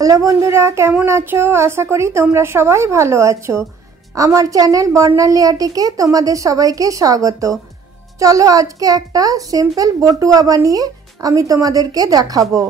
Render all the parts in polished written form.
Hello বন্ধুরা, কেমন আছো? আশা করি তোমরা সবাই ভালো আছো। আমার চ্যানেল বর্ণালী আর্টিকে তোমাদের সবাইকে স্বাগত। চলো আজকে একটা সিম্পল বটুয়া বানিয়ে আমি তোমাদেরকে দেখাবো।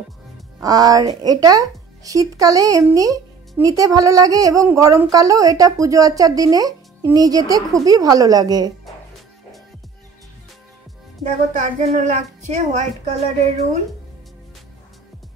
আর এটা শীতকালে এমনি নিতে ভালো লাগে এবং গরমকালেও এটা পুজো আচার দিনে নিয়ে যেতে খুবই ভালো লাগে। দেখো, তার জন্য লাগছে হোয়াইট কালারের রুল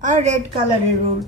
আর রেড কালারের রুল,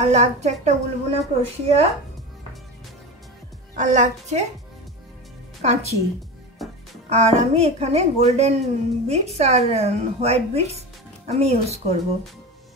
আর লাগছে একটা উলবোনা ক্রোশিয়া, আর লাগছে কাঁচি। আর আমি এখানে গোল্ডেন বিটস আর হোয়াইট বিটস আমি ইউজ করব।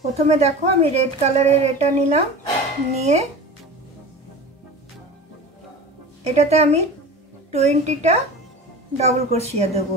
প্রথমে দেখো, আমি রেড কালারের এটা নিলাম, নিয়ে এটাতে আমি 20টা ডাবল ক্রোশিয়া দেব।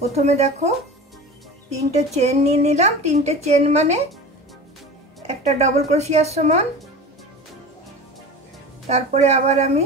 প্রথমে দেখো 3টে চেন নিয়ে নিলাম। 3টে চেন মানে একটা ডাবল ক্রোশিয়ার সমান। তারপরে আবার আমি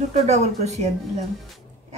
2টো ডাবল ক্রোশিয়া দিলাম,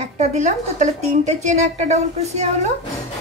একটা দিলাম, তো তাহলে 3টে চেন একটা ডাবল ক্রোশিয়া হলো,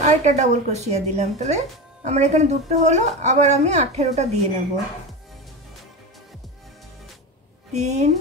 আর একটা ডাবল ক্রোশিয়া দিলাম, তাহলে আমার এখানে 2টো হলো। আবার আমি 18টা দিয়ে নেব। 3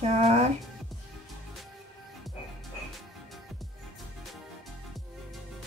4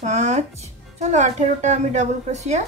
5, চলো 18টা আমি ডাবল ক্রোশিয়া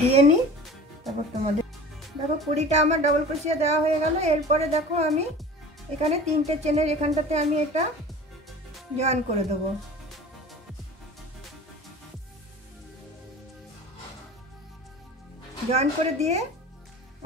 দিয়ে নিই। তারপর তোমাদের দেখো 20টা আমার ডাবল ক্রোশিয়া দেওয়া হয়ে গেল। এরপরে দেখো আমি এখানে 3টে চেনের এখানটাতে আমি এটা জয়েন করে দেবো। জয়েন করে দিয়ে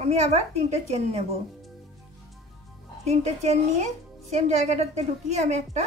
আমি আবার 3টে চেন নেব। 3টে চেন নিয়ে সেম জায়গাটাতে ঢুকিয়ে আমি একটা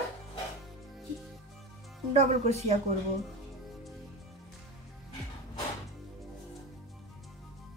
ডাবল ক্রোশিয়া করব।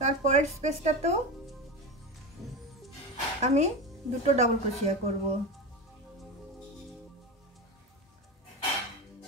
তারপরের স্পেসটাতেও আমি 2টো ডাবল ক্রোশিয়া করব।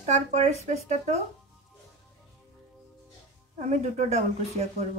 তারপরের স্পেসটাতেও আমি 2টো ডাবল ক্রোশিয়া করব।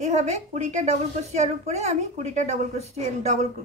এইভাবে 20টা ডাবল ক্রোশিয়ার উপরে আমি 20টা ডাবল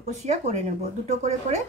ক্রোশিয়া করে নেব। 2টো করে করে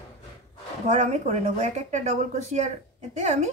ঘর আমি করে নেব। এক একটা ডাবল ক্রোশিয়ার এতে আমি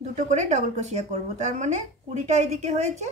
2টো করে ডাবল ক্রোশিয়া করব। তার মানে 20টা এদিকে হয়েছে,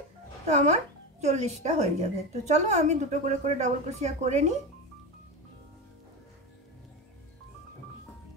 তো আমার 40টা হয়ে যাবে। তো চলো আমি 2টো করে করে ডাবল ক্রোশিয়া করে নিই।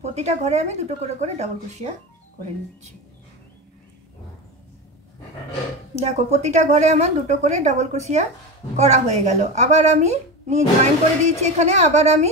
প্রতিটা ঘরে আমি 2টো করে করে ডাবল ক্রোশিয়া করে নিচ্ছি। দেখো, প্রতিটা ঘরে আমার 2টো করে ডাবল ক্রোশিয়া করা হয়ে গেল। আবার আমি নিয়ে জয়েন করে দিয়েছি এখানে। আবার আমি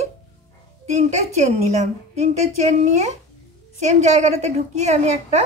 3টে চেন নিলাম। 3টে চেন নিয়ে সেম জায়গাটাতে ঢুকিয়ে আমি একটা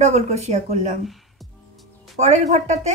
ডাবল ক্রোশিয়া করলাম। পরের ঘরটাতে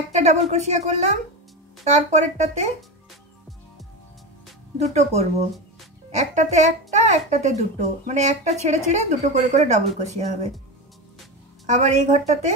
একটা ডাবল ক্রোশিয়া করলাম, তারপরেরটাতে 2টো করব। একটাতে একটা, একটাতে 2টো, মানে একটা ছেড়ে ছেড়ে 2টো করে করে ডাবল ক্রোশিয়া হবে। আবার এই ঘরটাতে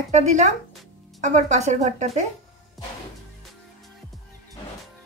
একটা দিলাম, আবার পাশের ঘরটাতে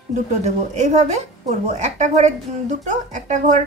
2টো দেব। এইভাবে করব। একটা ঘরে 2টো, একটা ঘর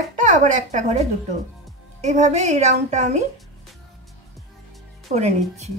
একটা, আবার একটা ঘরে 2টো। এইভাবে এই রাউন্ডটা আমি করে নিচ্ছি।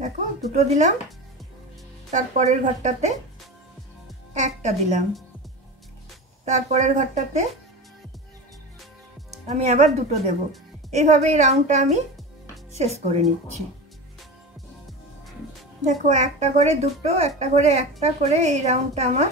দেখো, 2টো দিলাম, তারপরের ঘরটাতে একটা দিলাম, তারপরের ঘরটাতে আমি আবার 2টো দেব। এইভাবে এই রাউন্ডটা আমি শেষ করে নিচ্ছি। দেখো, একটা ঘরে 2টো, একটা ঘরে একটা করে এই রাউন্ডটা আমার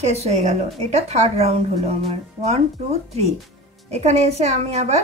শেষ হয়ে গেল। এটা 3rd রাউন্ড হলো আমার। 1 2 3। এখানে এসে আমি আবার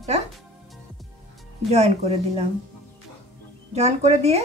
এটা জয়েন করে দিলাম। জয়েন করে দিয়ে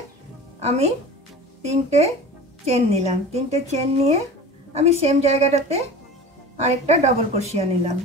আমি 3টে চেন নিলাম। 3টে চেন নিয়ে আমি সেম জায়গাটাতে আরেকটা ডাবল ক্রোশিয়া নিলাম।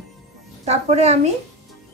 তারপরে আমি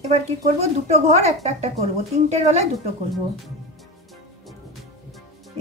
এবার কি করব, দুটো ঘর একটা একটা করব, তিনটের বেলায় দুটো করব।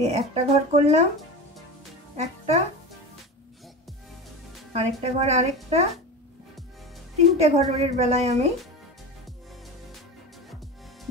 এই একটা ঘর করলাম, একটা, আরেকটা ঘর আরেকটা, তিনটে ঘরের বেলায় আমি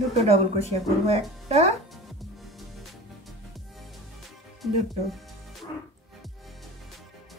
দুটো ডবল ক্রোশিয়া করব, একটা, দুটো,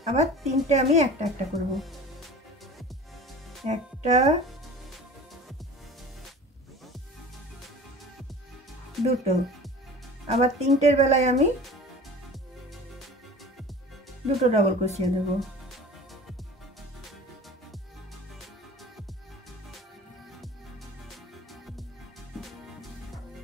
আবার তিনটে আমি একটা একটা করব, একটা, দুটো, আবার তিনটের বেলায় আমি দুটো ডবল ক্রোশিয়া দেব।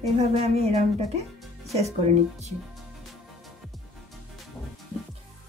এইভাবে আমি এই রাউন্ডটাকে শেষ করে নিচ্ছি।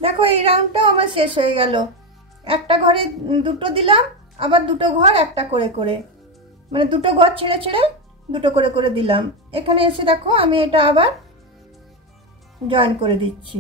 দেখো এই রাউন্ডটাও আমার শেষ হয়ে গেল। একটা ঘরে দুটো দিলাম, আবার দুটো ঘর একটা করে করে, মানে দুটো ঘর ছেড়ে ছেড়ে দুটো করে করে দিলাম। এখানে এসে দেখো আমি এটা আবার জয়েন করে দিচ্ছি।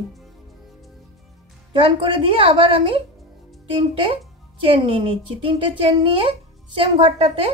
জয়েন করে দিয়ে আবার আমি তিনটে চেন নিয়ে নিচ্ছি। তিনটে চেন নিয়ে সেম ঘরটাতে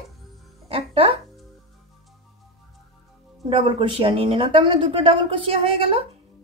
একটা ডবল ক্রোশিয়া নিয়ে নিলাম, তার মানে দুটো ডবল ক্রোশিয়া হয়ে গেল।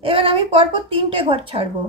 এবার আমি পরপর তিনটে ঘর ছাড়বো,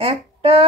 একটা,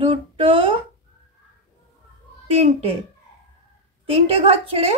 দুটো, তিনটে, তিনটে ঘর ছেড়ে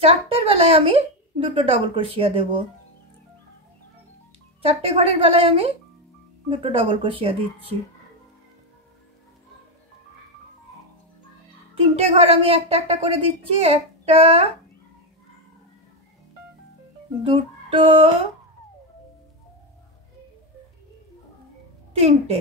চারটের বেলায় আমি দুটো ডবল ক্রোশিয়া দেব। চারটে ঘরের বেলায় আমি দুটো ডবল ক্রোশিয়া দিচ্ছি। তিনটে ঘর আমি একটা একটা করে দিচ্ছি, একটা, দুটো, তিনটে,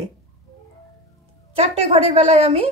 চারটে ঘরের বেলায় আমি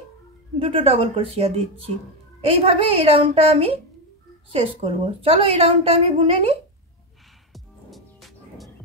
দুটো ডবল ক্রোশিয়া দিচ্ছি। এইভাবে এই রাউন্ডটা আমি শেষ করব। চলো এই রাউন্ডটা আমি বুনে নিই।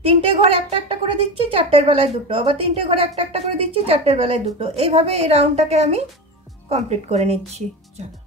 তিনটে ঘর একটা একটা করে দিচ্ছি, চারটের বেলায় দুটো, আবার তিনটে ঘর একটা একটা করে দিচ্ছি, চারটের বেলায় দুটো। এইভাবে এই রাউন্ডটাকে আমি কমপ্লিট করে নিচ্ছি। চলো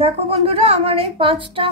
দেখো বন্ধুরা, আমার এই 5টা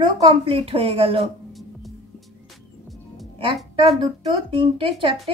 রো কমপ্লিট হয়ে গেল। একটা, দুটো, তিনটে, চারটে,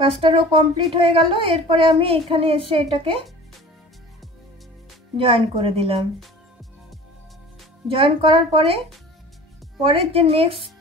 5টা রো কমপ্লিট হয়ে গেল। এরপরে আমি এখানে এসে এটাকে জয়েন করে দিলাম। জয়েন করার পরে পরের যে নেক্সট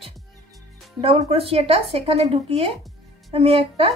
ডবল ক্রোশিয়াটা সেখানে ঢুকিয়ে আমি একটা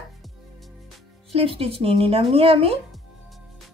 স্লিপ স্টিচ নিয়ে নিলাম। নিয়ে আমি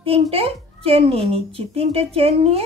তিনটে চেন নিয়ে নিচ্ছি। তিনটে চেন নিয়ে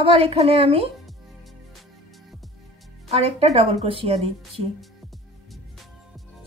আবার এখানে আমি আরেকটা ডবল ক্রোশিয়া দিচ্ছি।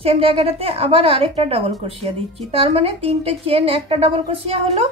সেম জায়গাটাতে আবার আরেকটা ডবল ক্রোশিয়া দিচ্ছি। তার মানে তিনটে চেন একটা ডবল ক্রোশিয়া হলো,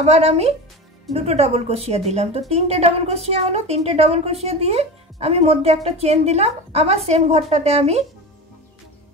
আবার আমি দুটো ডবল ক্রোশিয়া দিলাম। তো তিনটে ডবল ক্রোশিয়া হলো। তিনটে ডবল ক্রোশিয়া দিয়ে আমি মধ্যে একটা চেন দিলাম, আবার সেম ঘরটাতে আমি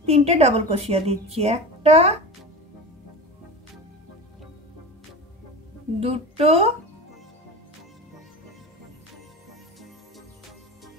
তিনটে ডবল ক্রোশিয়া দিচ্ছি। একটা, দুটো,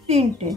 তিনটে,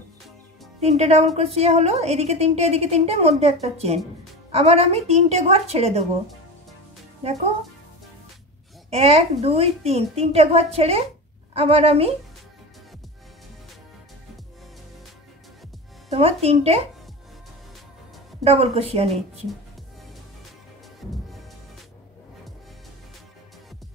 তিনটে ডবল ক্রোশিয়া হলো। এদিকে তিনটে, এদিকে তিনটে, মধ্যে একটা চেন। আবার আমি তিনটে ঘর ছেড়ে দেবো। দেখো 1 2 3, তিনটে ঘর ছেড়ে আবার আমি তোমার তিনটে ডবল ক্রোশিয়া নিচ্ছি।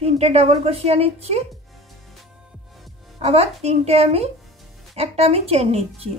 তিনটে ডবল ক্রোশিয়া নিচ্ছি, আবার তিনটে আমি একটা আমি চেন নিচ্ছি।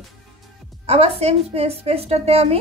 আবার সেম স্পেসটাতে আমি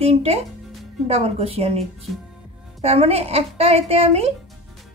তিনটে ডবল ক্রোশিয়া নিচ্ছি। তার মানে একটা এতে আমি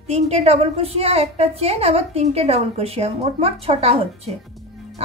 তিনটে ডবল ক্রোশিয়া, একটা চেন, আবার তিনটে ডবল ক্রোশিয়া, মোটমাট 6টা হচ্ছে।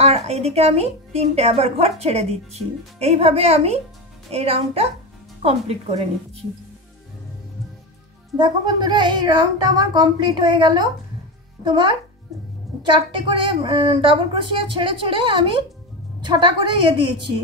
আর এদিকে আমি তিনটে আবার ঘর ছেড়ে দিচ্ছি। এইভাবে আমি এই রাউন্ডটা কমপ্লিট করে নিচ্ছি। দেখো বন্ধুরা, এই রাউন্ডটা আমার কমপ্লিট হয়ে গেল। তোমার চারটে করে ডবল ক্রোশিয়া ছেড়ে ছেড়ে আমি 6টা করে দিয়েছি।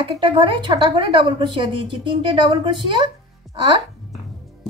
এক একটা ঘরে 6টা করে ডবল ক্রোশিয়া দিয়েছি। তিনটে ডবল ক্রোশিয়া আর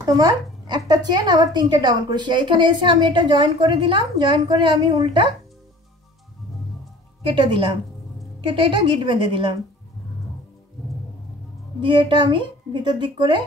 তোমার একটা চেন, আবার তিনটে ডবল ক্রোশিয়া। এখানে এসে আমি এটা জয়েন করে দিলাম। জয়েন করে আমি উল্টা কেটে দিলাম, কেটে এটা গিট বেঁধে দিলাম। দিয়ে এটা আমি ভিতর দিক করে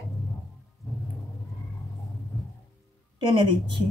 টেনে দিচ্ছি।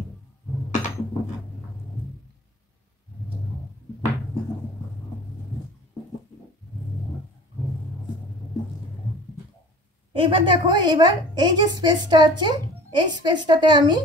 এইবার দেখো, এবার এই যে স্পেসটা আছে এই স্পেসটাতে আমি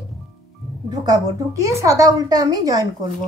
ঢুকাবো, ঢুকিয়ে সাদা উলটা আমি জয়েন করব।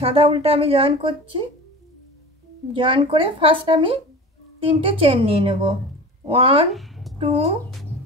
সাদা উলটা আমি জয়েন করছি, জয়েন করে ফার্স্ট আমি 3টে চেন নিয়ে নেব, 1 2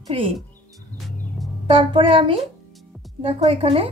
3। তারপরে আমি দেখো এখানে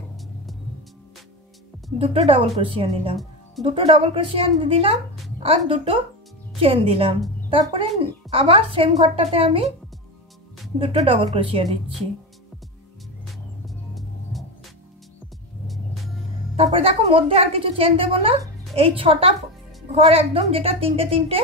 2টো ডাবল ক্রোশিয়া নিলাম, 2টো ডাবল ক্রোশিয়া দিলাম আর 2টো চেন দিলাম। তারপরে আবার সেম ঘরটাতে আমি 2টো ডাবল ক্রোশিয়া দিচ্ছি। তারপরে দেখো মধ্যে আর কিছু চেন দেব না, এই 6টা ঘর একদম, যেটা 3টে 3টে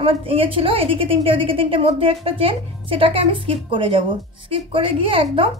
আমার ছিল, এদিকে 3টে ওদিকে 3টে, মধ্যে একটা চেন, সেটাকে আমি স্কিপ করে যাব। স্কিপ করে গিয়ে একদম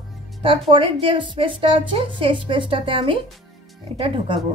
তারপরের যে স্পেসটা আছে সেই স্পেসটাতে আমি এটা ঢোকাবো।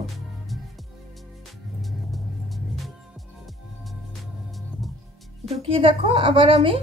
ঢুকিয়ে দেখো আবার আমি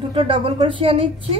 2টো ডাবল ক্রোশিয়া নিচ্ছি,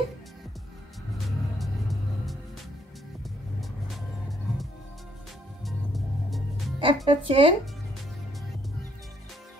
একটা চেন,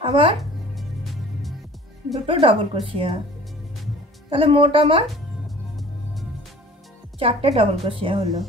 আবার 2টো ডাবল ক্রোশিয়া, তাহলে মোট আমার 4টে ডাবল ক্রোশিয়া হলো।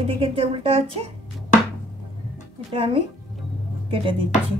এদিকে যে উল্টা আছে এটা আমি কেটে দিচ্ছি।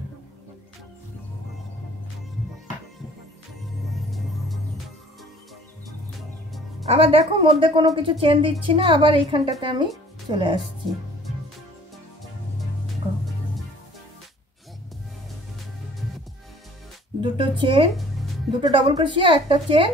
আবার দেখো মধ্যে কোনো কিছু চেন দিচ্ছি না, আবার এইখানটাতে আমি চলে আসছি। 2টো চেন, 2টো ডাবল ক্রোশিয়া, একটা চেন,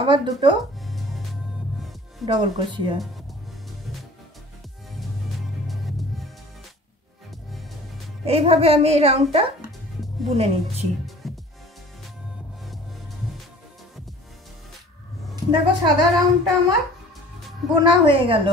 আবার 2টো ডাবল ক্রোশিয়া। এইভাবে আমি এই রাউন্ডটা বুনে নিচ্ছি। দেখো সাদা রাউন্ডটা আমার বোনা হয়ে গেল,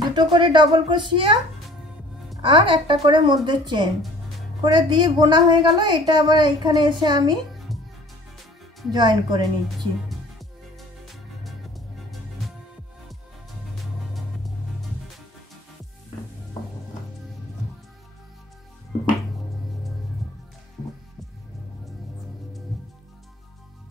2টো করে ডাবল ক্রোশিয়া আর একটা করে মধ্যে চেন করে দিয়ে বোনা হয়ে গেল। এটা আবার এখানে এসে আমি জয়েন করে নিচ্ছি।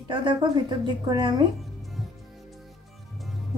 এটা দেখো ভিতর দিক করে আমি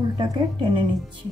উলটাকে টেনে নিচ্ছি।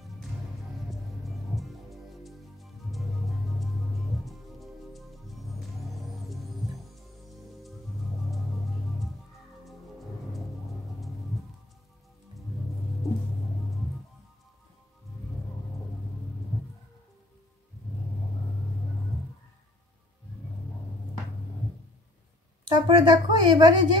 তারপরে দেখো এবারে যে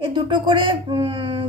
এই 2টো করে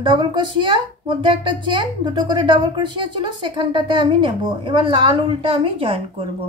ডাবল ক্রোশিয়া, মধ্যে একটা চেন, 2টো করে ডাবল ক্রোশিয়া ছিল, সেখানটাতে আমি নেব। এবার লাল উলটা আমি জয়েন করব।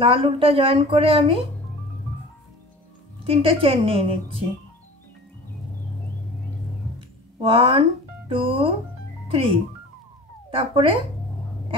লাল উলটা জয়েন করে আমি 3টে চেন নিয়ে নিচ্ছি, 1 2 3। তারপরে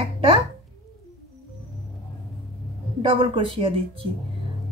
একটা ডাবল ক্রোশিয়া দিচ্ছি,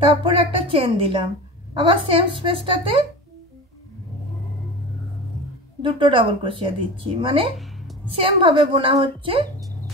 তারপরে একটা চেন দিলাম, আবার সেম স্পেসটাতে 2টো ডাবল ক্রোশিয়া দিচ্ছি। মানে সেম ভাবে বোনা হচ্ছে,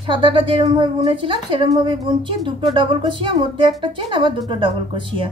সাদাটা যেরকম ভাবে বুনেছিলাম সেরকম ভাবে বুনছি। 2টো ডাবল ক্রোশিয়া, মধ্যে একটা চেন, আবার 2টো ডাবল ক্রোশিয়া।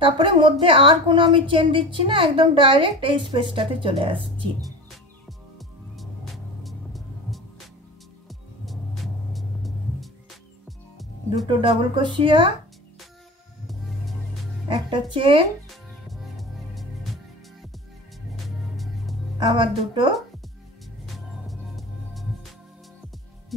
তারপরে মধ্যে আর কোনো আমি চেন দিচ্ছি না, একদম ডাইরেক্ট এই স্পেসটাতে চলে আসছি। দুটো ডাবল ক্রোশিয়া, একটা চেন, আবার দুটো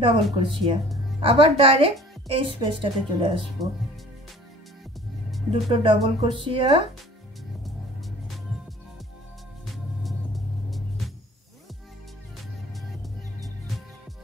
ডাবল ক্রোশিয়া, আবার ডাইরেক্ট এই স্পেসটাতে চলে আসবো। দুটো ডাবল ক্রোশিয়া,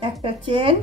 একটা চেন,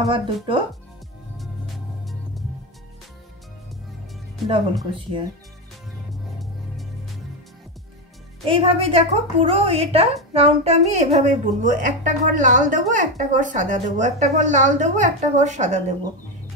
আবার দুটো ডাবল ক্রোশিয়া। এইভাবে দেখো পুরো এটা রাউন্ডটা আমি এভাবে বুনবো। একটা ঘর লাল দেবো, একটা ঘর সাদা দেবো, একটা ঘর লাল দেবো, একটা ঘর সাদা দেবো,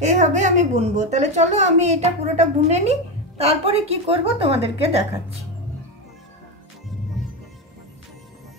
এইভাবে আমি বুনবো। তাহলে চলো আমি এটা পুরোটা বুনে নিই, তারপরে কি করব তোমাদেরকে দেখাচ্ছি।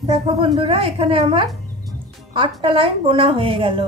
দেখো বন্ধুরা, এখানে আমার 8টা লাইন বোনা হয়ে গেল।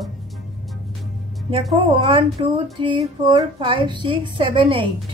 দেখো 1 2 3 4 5 6 7 8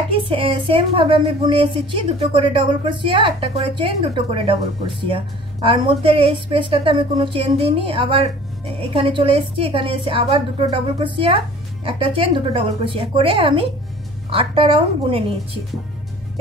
একই সেম ভাবে আমি বুনে এসেছি। দুটো করে ডবল ক্রোশিয়া, একটা করে চেন, দুটো করে ডবল ক্রোশিয়া। আর মধ্যের এই স্পেসটাতে আমি কোনো চেন দিইনি। আবার এখানে চলে এসেছি, এখানে এসে আবার দুটো ডবল ক্রোশিয়া, একটা চেন, দুটো ডবল ক্রোশিয়া করে আমি 8টা রাউন্ড বুনে নিয়েছি।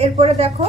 এরপরে দেখো,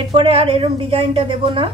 এরপরে আর এরকম ডিজাইনটা দেব না।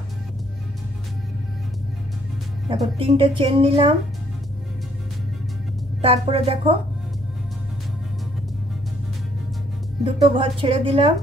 দেখো 3টে চেন নিলাম, তারপরে দেখো দুটো ঘর ছেড়ে দিলাম,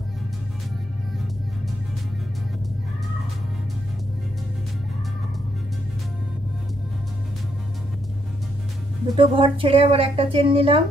দুটো ঘর ছেড়ে আবার একটা চেন নিলাম,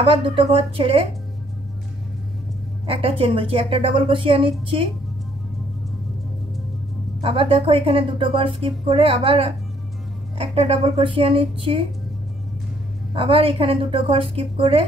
আবার দুটো ঘর ছেড়ে একটা চেন, বলছি একটা ডবল ক্রোশিয়া নিচ্ছি। আবার দেখো এখানে দুটো ঘর স্কিপ করে আবার একটা ডবল ক্রোশিয়া নিচ্ছি, আবার এখানে দুটো ঘর স্কিপ করে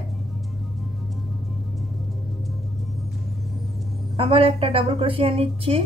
আবার একটা ডাবল ক্রোশিয়া নিচ্ছি,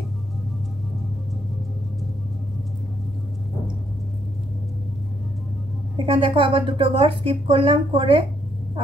এখানে দেখো আবার দুটো ঘর স্কিপ করলাম, করে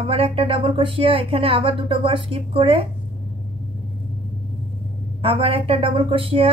আবার একটা ডাবল ক্রোশিয়া, এখানে আবার দুটো ঘর স্কিপ করে আবার একটা ডাবল ক্রোশিয়া,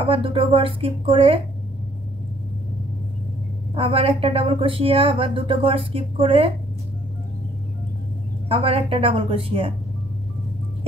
আবার দুটো ঘর স্কিপ করে আবার একটা ডাবল ক্রোশিয়া, আবার দুটো ঘর স্কিপ করে আবার একটা ডাবল ক্রোশিয়া।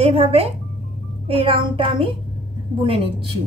এইভাবে এই রাউন্ডটা আমি বুনে নিচ্ছি।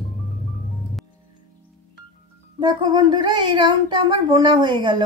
দেখো বন্ধুরা, এই রাউন্ডটা আমার বোনা হয়ে গেল।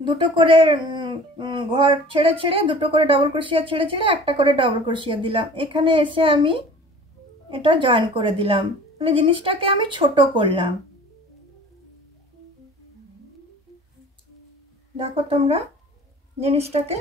দুটো করে ঘর ছেড়ে ছেড়ে, দুটো করে ডাবল ক্রোশিয়া ছেড়ে ছেড়ে একটা করে ডাবল ক্রোশিয়া দিলাম। এখানে এসে আমি এটা জয়েন করে দিলাম, মানে জিনিসটাকে আমি ছোট করলাম। দেখো তোমরা, জিনিসটাকে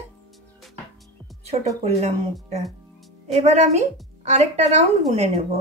ছোট করলাম মুখটা। এবার আমি আরেকটা রাউন্ড বুনে নেব।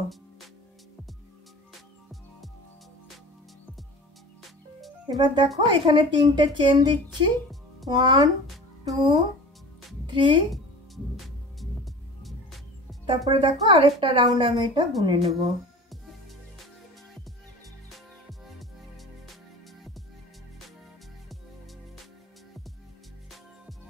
এবার দেখো এখানে 3টে চেন দিচ্ছি, 1 2 3, তারপরে দেখো আরেকটা রাউন্ড আমি এটা বুনে নেব।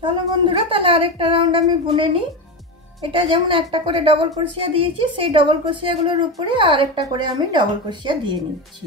চলো বন্ধুরা, তাহলে আরেকটা রাউন্ড আমি বুনে নিই। এটা যেমন একটা করে ডবল ক্রোশিয়া দিয়েছি, সেই ডবল ক্রোশিয়াগুলোর উপরে আরেকটা করে আমি ডবল ক্রোশিয়া দিয়ে নিচ্ছি।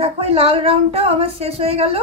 দেখো এই লাল রাউন্ডটাও আমার শেষ হয়ে গেল।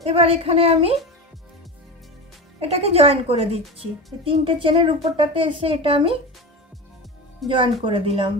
এবার এখানে আমি এটাকে জয়েন করে দিচ্ছি। এই 3টে চেনের উপরটাতে এসে এটা আমি জয়েন করে দিলাম।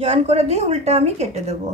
জয়েন করে দিয়ে উল্টা আমি কেটে দেবো।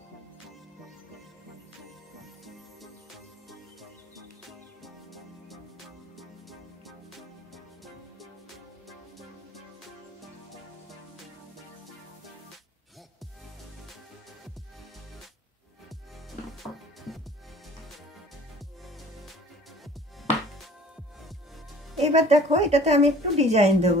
এবার দেখো এটাতে আমি একটু ডিজাইন দেব।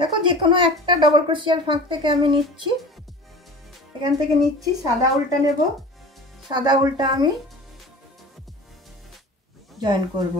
দেখো যে কোনো একটা ডবল ক্রোশিয়ার ফাঁক থেকে আমি নিচ্ছি, এখান থেকে নিচ্ছি, সাদা উল্টা নেব, সাদা উল্টা আমি জয়েন করব।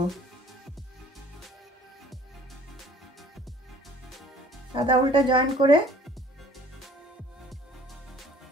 সাদা উল্টা জয়েন করে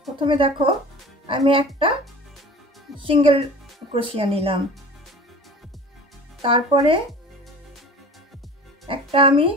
প্রথমে দেখো আমি একটা সিঙ্গেল ক্রোশিয়া নিলাম, তারপরে একটা আমি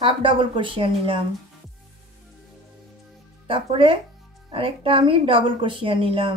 হাফ ডাবল ক্রোশিয়া নিলাম, তারপরে আরেকটা আমি ডাবল ক্রোশিয়া নিলাম,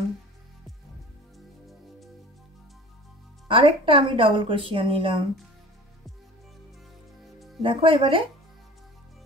আরেকটা আমি ডাবল ক্রোশিয়া নিলাম। দেখো এবারে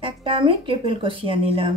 একটা আমি ট্রিপল ক্রোশিয়া নিলাম।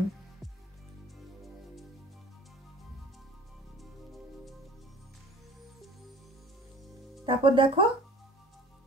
তারপর দেখো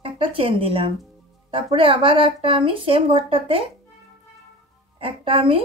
একটা চেন দিলাম। তারপরে আবার একটা আমি সেম ঘরটাতে একটা আমি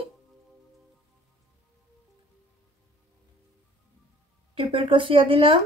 ট্রিপল ক্রোশিয়া দিলাম,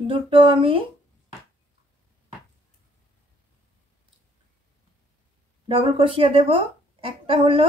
দুটো আমি ডবল ক্রোশিয়া দেব। একটা হলো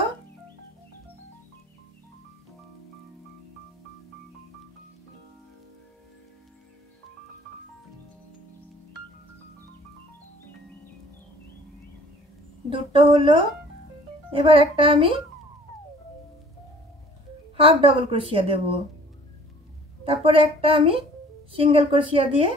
দুটো হলো, এবার একটা আমি হাফ ডাবল ক্রোশিয়া দেব। তারপরে একটা আমি সিঙ্গেল ক্রোশিয়া দিয়ে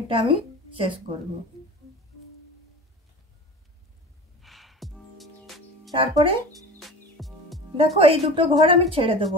এটা আমি শেষ করব। তারপরে দেখো এই দুটো ঘর আমি ছেড়ে দেব,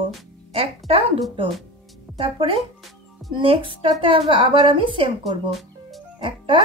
একটা দুটো। তারপরে নেক্সটটাতে আবার আমি সেম করব, একটা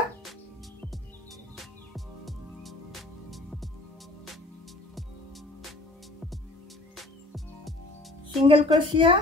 সিঙ্গেল ক্রোশিয়া,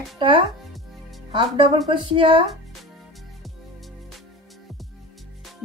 একটা হাফ ডাবল ক্রোশিয়া,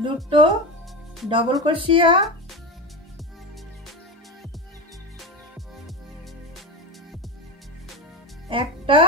দুটো ডবল ক্রোশিয়া, একটা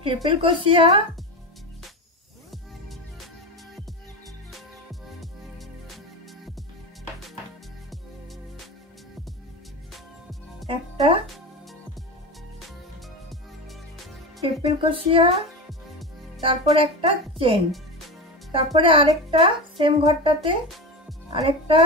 ট্রিপল ক্রোশিয়া, একটা ট্রিপল ক্রোশিয়া, তারপর একটা চেন, তারপরে আরেকটা সেম ঘরটাতে আরেকটা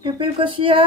ট্রিপল ক্রোশিয়া,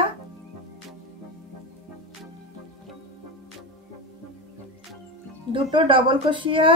দুটো ডবল ক্রোশিয়া,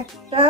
একটা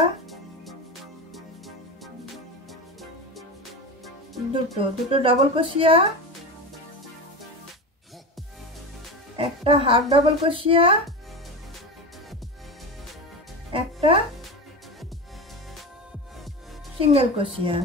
দুটো ডবল ক্রোশিয়া, একটা হাফ ডাবল ক্রোশিয়া, একটা সিঙ্গেল ক্রোশিয়া।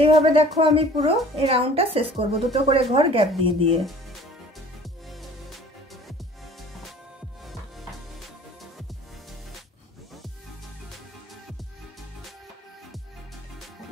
এইভাবে দেখো আমি পুরো এই রাউন্ডটা শেষ করব, দুটো করে ঘর গ্যাপ দিয়ে দিয়ে।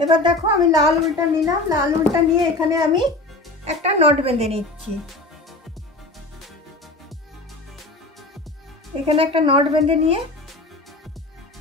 এবার দেখো আমি লাল উল্টা নিলাম, লাল উল্টা নিয়ে এখানে আমি একটা নট বেঁধে নিচ্ছি। এখানে একটা নট বেঁধে নিয়ে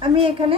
আমি এখানে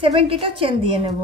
70টা চেন দিয়ে নেব।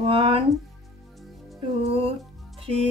One, two, three,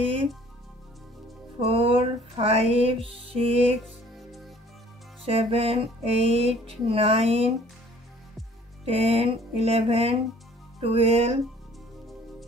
4, 5, 6, 7, 8, 9, 10, 11, 12,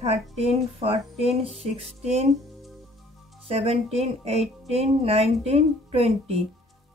13, 14, 16, 17, 18, 19, 20।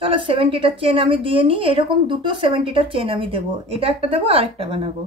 চলো 70টা চেন আমি দিয়ে নিই। এরকম দুটো 70টা চেন আমি দেবো, এটা একটা দেবো আর একটা বানাবো।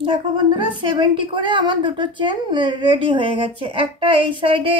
দেখো বন্ধুরা 70 করে আমার দুটো চেন রেডি হয়ে গেছে। একটা এই সাইডে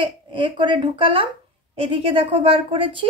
করে ঢুকালাম, এদিকে দেখো বার করেছি,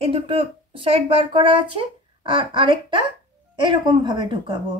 এই দুটো সাইড বার করা আছে, আর আরেকটা এরকম ভাবে ঢুকাবো,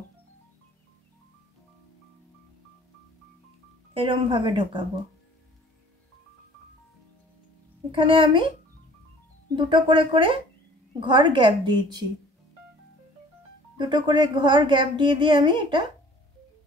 এরকম ভাবে ঢুকাবো। এখানে আমি দুটো করে করে ঘর গ্যাপ দিয়েছি, দুটো করে ঘর গ্যাপ দিয়ে দিয়ে আমি এটা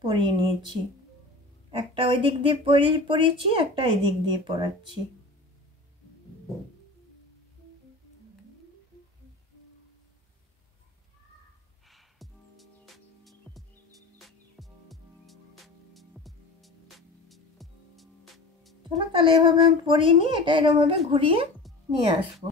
পরিয়ে নিয়েছি। একটা ওই দিক দিয়ে পরিয়েছি, একটা এই দিক দিয়ে পরাচ্ছি। চলো তাহলে এভাবে আমি পরিয়ে নিই, এটা এরকমভাবে ঘুরিয়ে নিয়ে আসবো।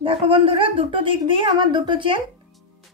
দেখো বন্ধুরা দুটো দিক দিয়ে আমার দুটো চেন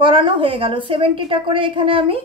পরানো হয়ে গেল। 70টা করে এখানে আমি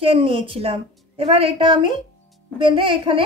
চেন নিয়েছিলাম। এবার এটা আমি বেঁধে এখানে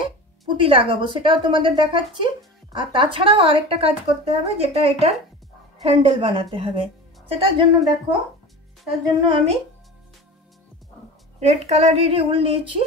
পুঁতি লাগাবো, সেটাও তোমাদের দেখাচ্ছি। আর তাছাড়াও আরেকটা কাজ করতে হবে, যেটা এটার হ্যান্ডেল বানাতে হবে। সেটার জন্য দেখো, তার জন্য আমি রেড কালারেরই উল নিয়েছি।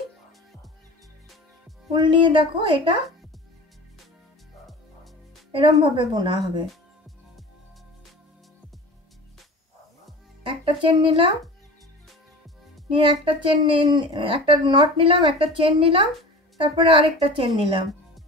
উল নিয়ে দেখো এটা এরকম ভাবে বোনা হবে। একটা চেন নিলাম, নিয়ে একটা নট নিলাম, একটা চেন নিলাম, তারপরে আরেকটা চেন নিলাম,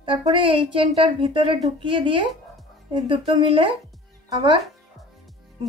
তারপরে এই চেনটার ভিতরে ঢুকিয়ে দিয়ে দুটো মিলে আবার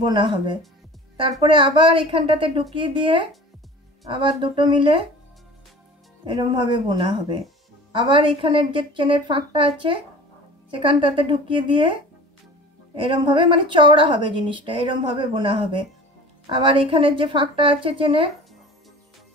বোনা হবে। তারপরে আবার এখানটাতে ঢুকিয়ে দিয়ে আবার দুটো মিলে এরকমভাবে বোনা হবে। আবার এখানের যে চেনের ফাঁকটা আছে সেখানটাতে ঢুকিয়ে দিয়ে এরকমভাবে, মানে চওড়া হবে জিনিসটা, এরকমভাবে বোনা হবে। আবার এখানের যে ফাঁকটা আছে চেনের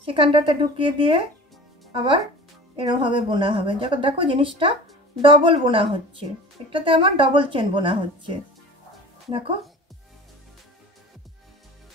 সেখানটাতে ঢুকিয়ে দিয়ে আবার এরকমভাবে বোনা হবে। দেখো জিনিসটা ডবল বোনা হচ্ছে, এটাতে আমার ডবল চেন বোনা হচ্ছে। দেখো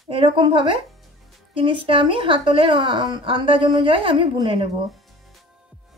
এরকমভাবে জিনিসটা আমি হাতলের আন্দাজ অনুযায়ী আমি বুনে নেব।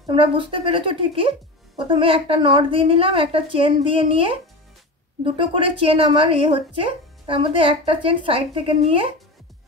তোমরা বুঝতে পেরেছো ঠিকই। প্রথমে একটা নট দিয়ে নিলাম, একটা চেন দিয়ে নিয়ে দুটো করে চেন আমার হচ্ছে, তার মধ্যে একটা চেন সাইড থেকে নিয়ে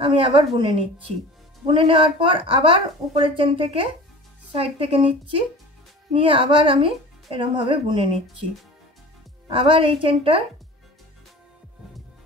আমি আবার বুনে নিচ্ছি। বুনে নেওয়ার পর আবার উপরের চেন থেকে সাইড থেকে নিচ্ছি, নিয়ে আবার আমি এরকমভাবে বুনে নিচ্ছি। আবার এই চেনটার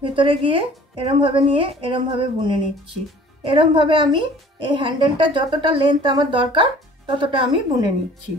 ভিতরে গিয়ে এরকমভাবে নিয়ে এরকমভাবে বুনে নিচ্ছি। এরকমভাবে আমি এই হ্যান্ডেলটা যতটা লেন্থ আমার দরকার ততটা আমি বুনে নিচ্ছি।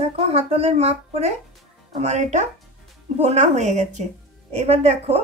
দেখো হাতলের মাপ করে আমার এটা বোনা হয়ে গেছে। এবার দেখো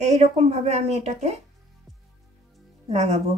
এই রকম ভাবে আমি এটাকে লাগাবো।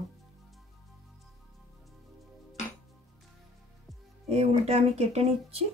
এই উলটা আমি কেটে নিচ্ছি।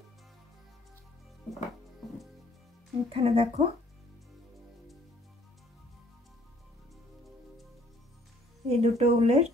এখানে দেখো এই দুটো উলের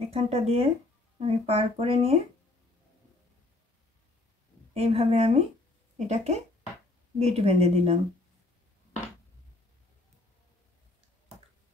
এখানটা দিয়ে আমি পার করে নিয়ে এইভাবে আমি এটাকে গিট বেঁধে দিলাম।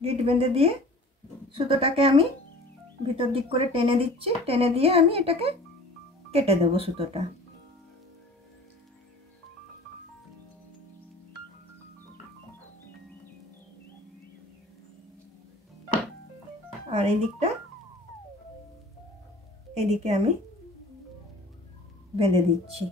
গিট বেঁধে দিয়ে সুতোটাকে আমি ভিতর দিক করে টেনে দিচ্ছি, টেনে দিয়ে আমি এটাকে কেটে দেবো সুতোটা। আর এই দিকটা এদিকে আমি বেঁধে দিচ্ছি।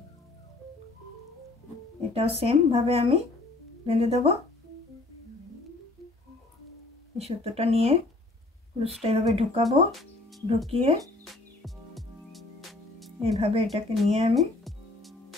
এটাও সেম ভাবে আমি বেঁধে দেবো। এই সুতোটা নিয়ে ক্রুশটা এভাবে ঢুকাবো, ঢুকিয়ে এইভাবে এটাকে নিয়ে আমি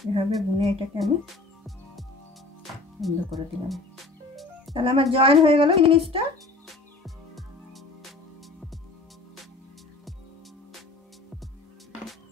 এভাবে বুনে এটাকে আমি বন্ধ করে দিলাম। তাহলে আমার জয়েন হয়ে গেল জিনিসটা।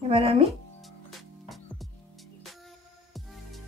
এবার আমি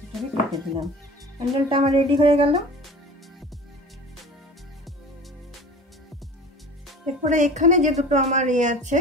এটাকে কেটে দিলাম। হ্যান্ডেলটা আমার রেডি হয়ে গেল। এরপরে এখানে যে দুটো আমার আছে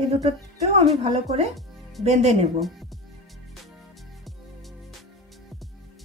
এই দুটোতেও আমি ভালো করে বেঁধে নেব।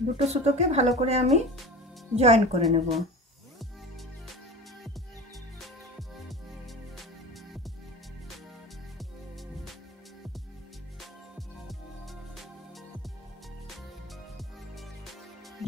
দুটো সুতোকে ভালো করে আমি জয়েন করে নেব।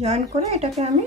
জয়েন করে এটাকে আমি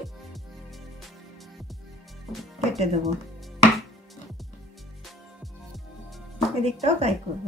কেটে দেব। এদিকটাও তাই করব।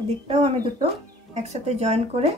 এদিকটাও আমি দুটো একসাথে জয়েন করে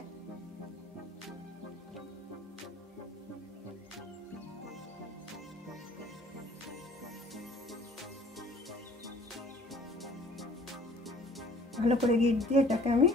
ভালো করে গিট দিয়ে এটাকে আমি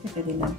কেটে দিলাম।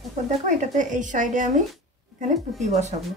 তারপর দেখো এটাতে এই সাইডে আমি এখানে পুঁতি বসাবো,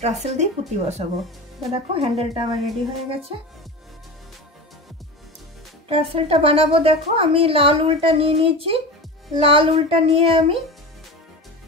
ট্রাসেল দিয়ে পুঁতি বসাবো। দেখো হ্যান্ডেলটা আমার রেডি হয়ে গেছে। ট্রাসেলটা বানাবো। দেখো আমি লাল উলটা নিয়ে নিয়েছি। লাল উলটা নিয়ে আমি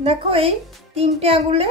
দেখো এই তিনটে আঙুলে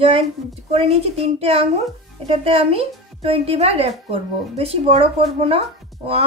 জয়েন্ট করে নিয়েছি, তিনটে আঙুল। এটাতে আমি 20 বার র্যাপ করব, বেশি বড় করব না।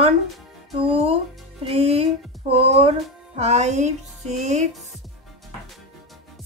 1 2 3 4 5 6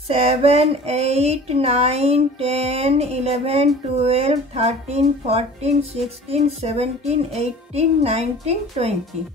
7 8 9 10 11 12 13 14 16 17 18 19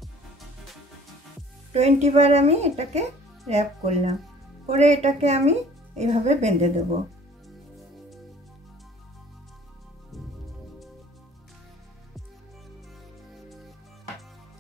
20 বার আমি এটাকে র্যাপ করলাম, করে এটাকে আমি এইভাবে বেঁধে দেব।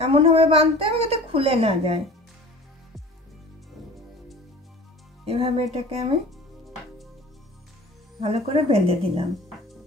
এমনভাবে বাঁধতে হবে যাতে খুলে না যায়। এভাবে এটাকে আমি ভালো করে বেঁধে দিলাম।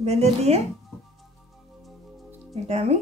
বেঁধে দিয়ে এটা আমি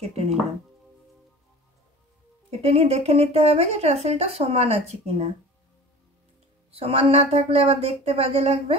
কেটে নিলাম। কেটে নিয়ে দেখে নিতে হবে যে টাসেলটা সমান আছে কিনা। সমান না থাকলে আবার দেখতে বাজে লাগবে।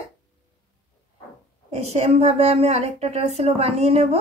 এই সেম ভাবে আমি আরেকটা টাসেলও বানিয়ে নেব।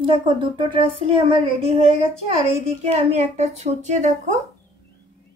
দেখো দুটো টাসেলই আমার রেডি হয়ে গেছে। আর এইদিকে আমি একটা ছুঁচে দেখো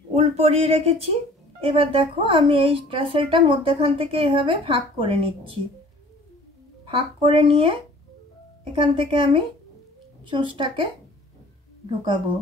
উল পরিয়ে রেখেছি। এবার দেখো আমি এই টাসেলটা মধ্যখান থেকে এইভাবে ফাঁক করে নিচ্ছি। ফাঁক করে নিয়ে এখান থেকে আমি ছুঁচটাকে ঢোকাবো।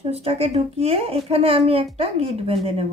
ছুঁচটাকে ঢুকিয়ে এখানে আমি একটা গিট বেঁধে নেব।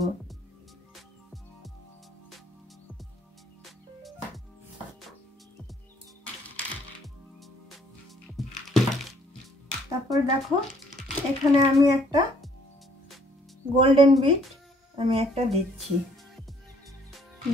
তারপর দেখো এখানে আমি একটা গোল্ডেন বিট আমি একটা দিচ্ছি।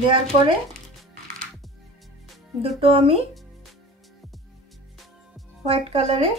দেওয়ার পরে দুটো আমি হোয়াইট কালারের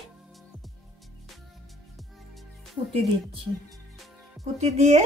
পুঁতি দিচ্ছি। পুঁতি দিয়ে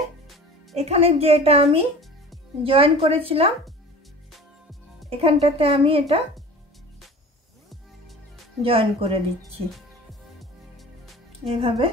এখানে যেটা আমি জয়েন করেছিলাম এখানটাতে আমি এটা জয়েন করে দিচ্ছি। এইভাবে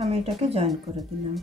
আমি এটাকে জয়েন করে দিলাম।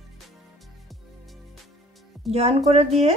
জয়েন করে দিয়ে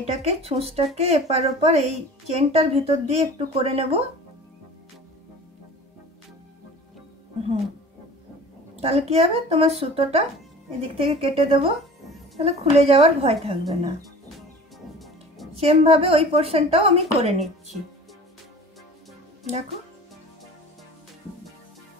এটাকে ছুঁচটাকে এপার ওপার এই চেনটার ভিতর দিয়ে একটু করে নেব। তাহলে কি হবে, তোমার সুতোটা এদিক থেকে কেটে দেবো, তাহলে খুলে যাওয়ার ভয় থাকবে না। সেম ভাবে ওই পোর্শনটাও আমি করে নিচ্ছি। দেখো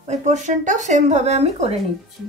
ওই পোর্শনটাও সেম ভাবে আমি করে নিচ্ছি।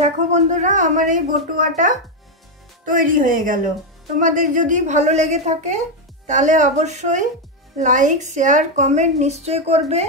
দেখো বন্ধুরা আমার এই বটুয়াটা তৈরি হয়ে গেল। তোমাদের যদি ভালো লেগে থাকে তাহলে অবশ্যই লাইক শেয়ার কমেন্ট নিশ্চয় করবে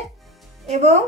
এবং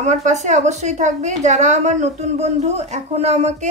আমার পাশে অবশ্যই থাকবে। যারা আমার নতুন বন্ধু এখনো আমাকে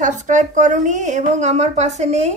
সাবস্ক্রাইব করনি এবং আমার পাশে নেই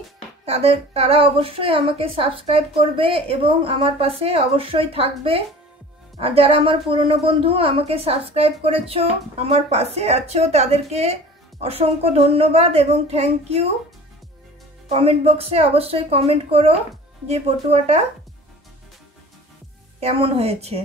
তারা অবশ্যই আমাকে সাবস্ক্রাইব করবে এবং আমার পাশে অবশ্যই থাকবে। আর যারা আমার পুরনো বন্ধু আমাকে সাবস্ক্রাইব করেছো আমার পাশে আছো তাদেরকে অসংখ্য ধন্যবাদ এবং থ্যাংক ইউ। কমেন্ট বক্সে অবশ্যই কমেন্ট করো যে পটুয়াটা কেমন হয়েছে।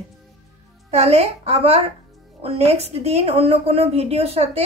তাহলে আবার নেক্সট দিন অন্য কোনো ভিডিওর সাথে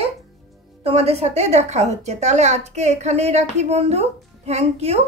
তোমাদের সাথে দেখা হচ্ছে। তাহলে আজকে এখানেই রাখি বন্ধু। Thank you.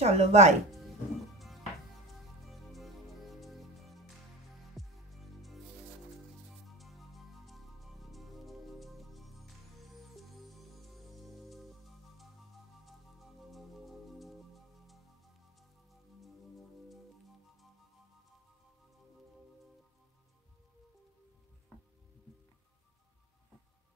চলো বাই।